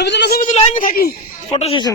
ছবি তুলো আমি থাকি ফটো সেশন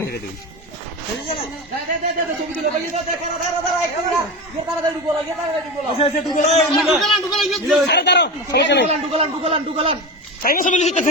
ছবি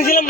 ছিলাম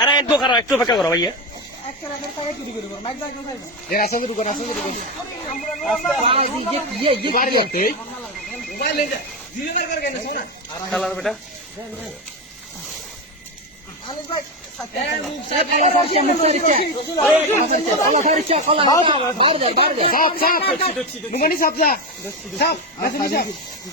আরে একটু খারাপ একটু অপেক্ষা করো ভাইয়া বেটা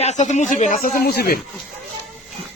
আস্তে আস্তে মুছিবেন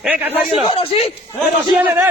এই কাটা গেল রশি এনে রে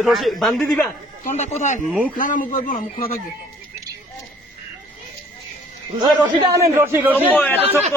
রশি বান্ধি দিবা কোনটা কোথায় মুখ না মুখ বলবো না মুখ খোলা থাকবে রশিটা আনেন রশি এত ছোট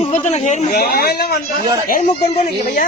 মুখ বলবো নাকি ভাইয়া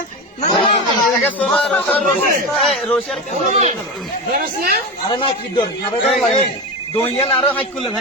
আরো হাইট করলেন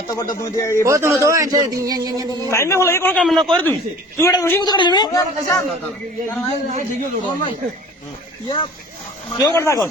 এত বড় টাইমে হলে কোন কাম না করে তুই এটা রশি কোথায় যাবি কেউ করে থাকো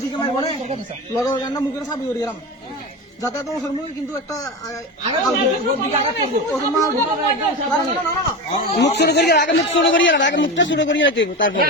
মুখের সাবি করি যাতে তোমার মুখে কিন্তু একটা মুখ শুরু করি আগে মুখ শুরু করি আগে মুখটা শুরু করি তারপরে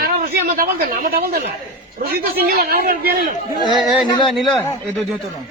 নিল এই দুই তো না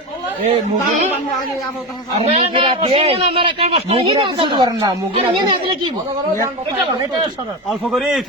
অল্প করে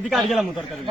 দিকে আট গেলাম তরকারি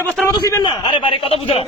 বস্তার মতো ছিবেন না আরে বারে কথা বুঝো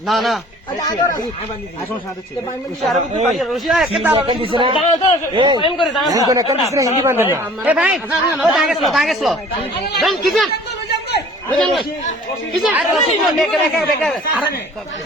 না না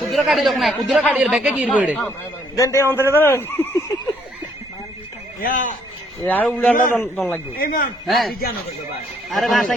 কুদুরা কাটি দেখ না কুদুরা কাটি বেকে কি ইরবে দেনতে অন্তরে দাঁড়ান यार उड़ाला don লাগবে হ্যাঁ আরে বাস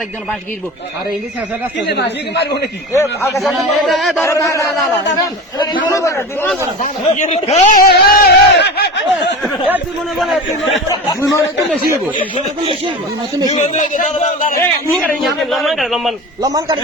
একজন বাস গিরবো আরে ইংলিশ ভাষা কাজ করতে বাস কি মারবো নাকি লম্বান কাটি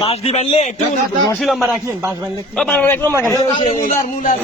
বাস দি বানলে একটু রশি লম্বা রাখেন বাস বানলে একদম মুলার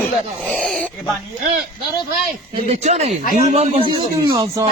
এ বানিয়ে ধরো ভাই দেখছো না দুই মান বেশি তুমি মানছো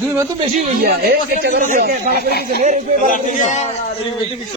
দুই মান তো বেশি হইয়া